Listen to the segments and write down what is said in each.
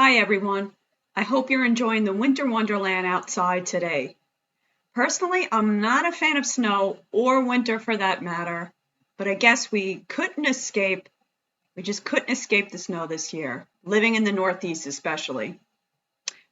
Hi everyone. I hope you're enjoying the winter wonderland outside today. Personally, I'm not a fan of snow or winter for that matter, but I guess we just couldn't escape the snow this year, living in the Northeast especially.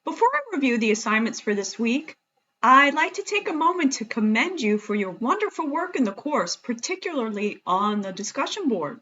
Before I review the assignments for this week, I'd like to take a moment to commend you for your wonderful work in the course, particularly on the discussion board.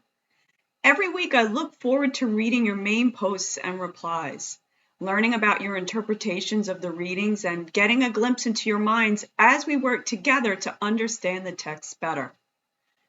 Every week I look forward to reading your main posts and replies, learning about your interpretations of the readings and getting a glimpse into your minds as we work together to understand the text better.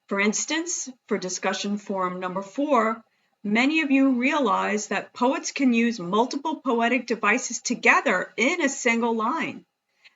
For instance, for discussion forum number 4, many of you realize that poets can use multiple poetic devices together in a single line.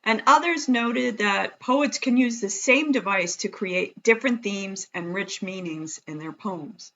And others noted that poets can use the same device to create different themes and rich meanings in their poems.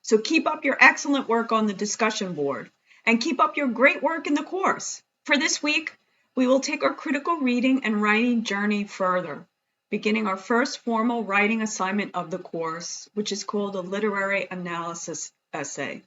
So keep up your excellent work on the discussion board and keep up your great work in the course. For this week, we will take our critical reading and writing journey further, beginning our first formal writing assignment of the course, which is called a literary analysis essay.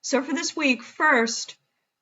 So for this week, first,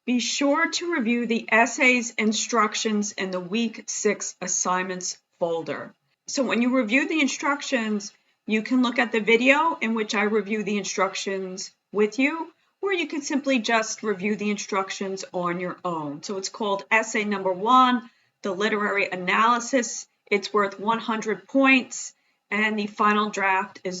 be sure to review the essays instructions in the week 6 assignments folder. So when you review the instructions, you can look at the video in which I review the instructions with you, or you can simply just review the instructions on your own. So it's called essay number 1, the literary analysis. It's worth 100 points, and the final draft is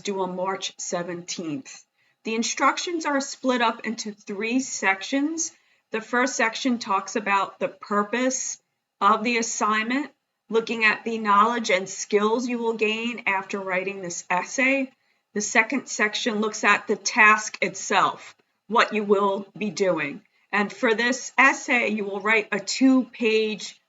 due on March 17th. The instructions are split up into 3 sections. The first section talks about the purpose of the assignment, looking at the knowledge and skills you will gain after writing this essay. The second section looks at the task itself, what you will be doing. And for this essay, you will write a 2-page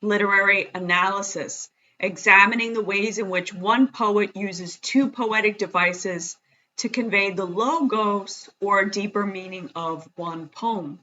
literary analysis, examining the ways in which one poet uses 2 poetic devices to convey the logos or deeper meaning of one poem.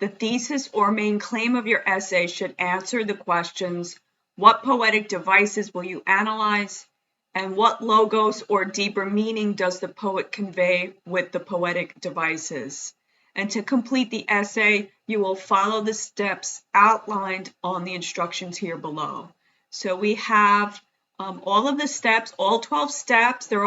The thesis or main claim of your essay should answer the questions: what poetic devices will you analyze? And what logos or deeper meaning does the poet convey with the poetic devices? And to complete the essay, you will follow the steps outlined on the instructions here below. So we have all of the steps, all 12 steps. There are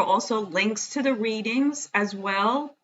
also links to the readings as well.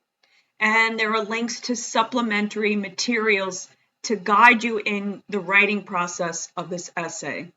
And there are links to supplementary materials to guide you in the writing process of this essay.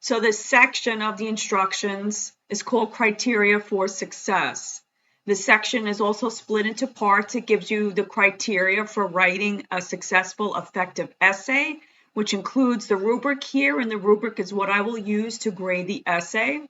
So this section of the instructions is called Criteria for Success. This section is also split into parts. It gives you the criteria for writing a successful, effective essay, which includes the rubric here, and the rubric is what I will use to grade the essay.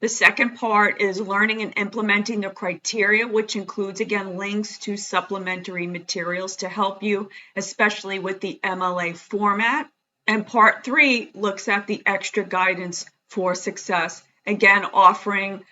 The second part is learning and implementing the criteria, which includes, again, links to supplementary materials to help you, especially with the MLA format. And part 3 looks at the extra guidance for success, again, offering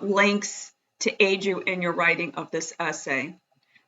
links to aid you in your writing of this essay.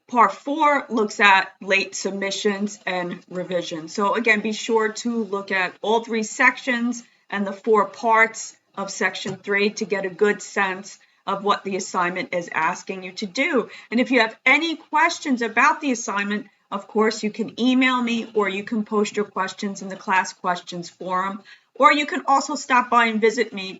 Part 4 looks at late submissions and revisions. So again, be sure to look at all 3 sections and the 4 parts of section 3 to get a good sense of what the assignment is asking you to do. And if you have any questions about the assignment, of course, you can email me, or you can post your questions in the class questions forum, or you can also stop by and visit me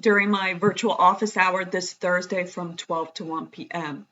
during my virtual office hour this Thursday from 12 to 1 p.m.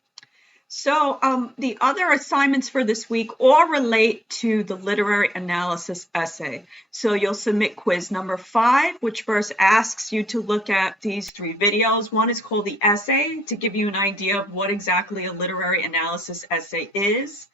So the other assignments for this week all relate to the literary analysis essay. So you'll submit quiz number 5, which first asks you to look at these 3 videos. One is called the essay, to give you an idea of what exactly a literary analysis essay is.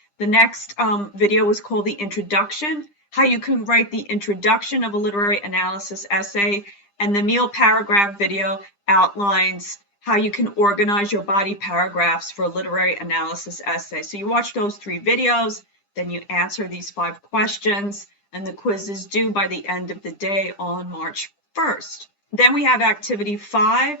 The next video is called the introduction, how you can write the introduction of a literary analysis essay. And the meal paragraph video outlines how you can organize your body paragraphs for a literary analysis essay. So you watch those 3 videos, then you answer these 5 questions, and the quiz is due by the end of the day on March 1st. Then we have activity 5,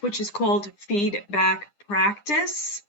which is called feedback practice,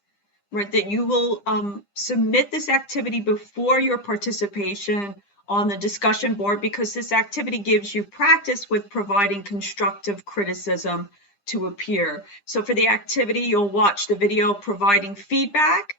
right, that you will submit this activity before your participation on the discussion board, because this activity gives you practice with providing constructive criticism to a peer. So for the activity, you'll watch the video providing feedback.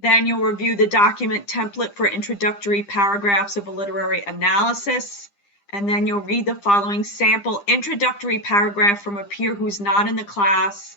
Then you'll review the document template for introductory paragraphs of a literary analysis. And then you'll read the following sample introductory paragraph from a peer who's not in the class.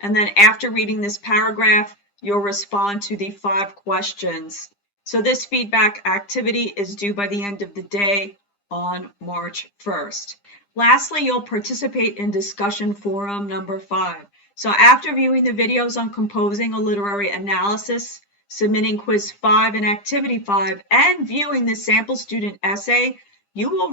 And then after reading this paragraph, you'll respond to the 5 questions. So this feedback activity is due by the end of the day on March 1st. Lastly, you'll participate in discussion forum number 5. So after viewing the videos on composing a literary analysis, submitting quiz 5 and activity 5, and viewing the sample student essay, you will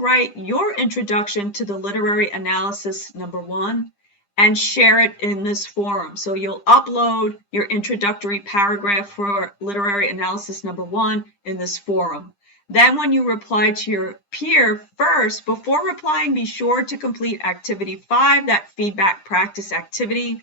write your introduction to the literary analysis number 1 and share it in this forum. So you'll upload your introductory paragraph for literary analysis number 1 in this forum. Then when you reply to your peer first, before replying, be sure to complete activity 5, that feedback practice activity.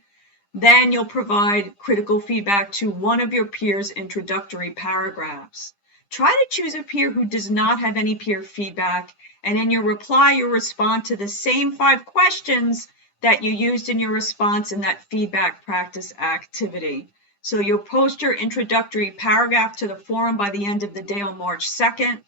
Then you'll provide critical feedback to one of your peers' introductory paragraphs. Try to choose a peer who does not have any peer feedback, and in your reply, you'll respond to the same 5 questions that you used in your response in that feedback practice activity. So you'll post your introductory paragraph to the forum by the end of the day on March 2nd,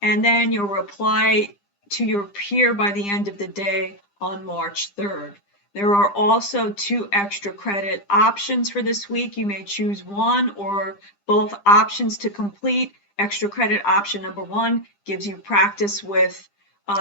and then you'll reply to your peer by the end of the day on March 3rd. There are also 2 extra credit options for this week. You may choose one or both options to complete. Extra credit option number 1 gives you practice with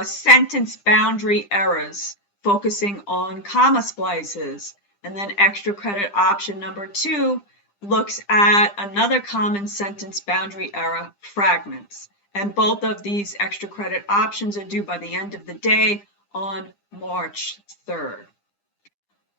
sentence boundary errors, focusing on comma splices. And then extra credit option number 2 looks at another common sentence boundary error, fragments. And both of these extra credit options are due by the end of the day on March 3rd.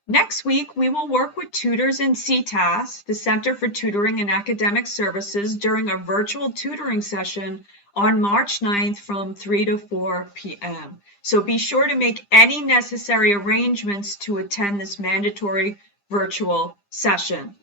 Next week, we will work with tutors in CTAS, the Center for Tutoring and Academic Services, during a virtual tutoring session on March 9th from 3 to 4 p.m. So be sure to make any necessary arrangements to attend this mandatory virtual session.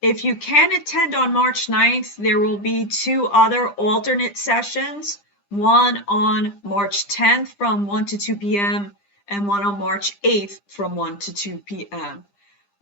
If you can attend on March 9th, there will be 2 other alternate sessions, one on March 10th from 1 to 2 p.m. and one on March 8th from 1 to 2 p.m.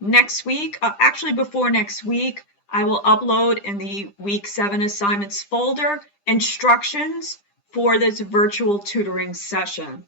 Next week, actually before next week, I will upload in the week 7 assignments folder instructions for this virtual tutoring session.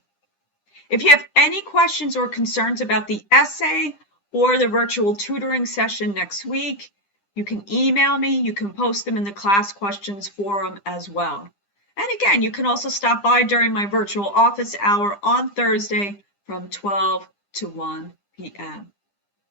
If you have any questions or concerns about the essay or the virtual tutoring session next week, you can email me, you can post them in the class questions forum as well. And again, you can also stop by during my virtual office hour on Thursday from 12 to 1 p.m.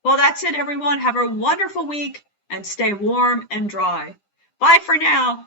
Well, that's it, everyone. Have a wonderful week and stay warm and dry. Bye for now.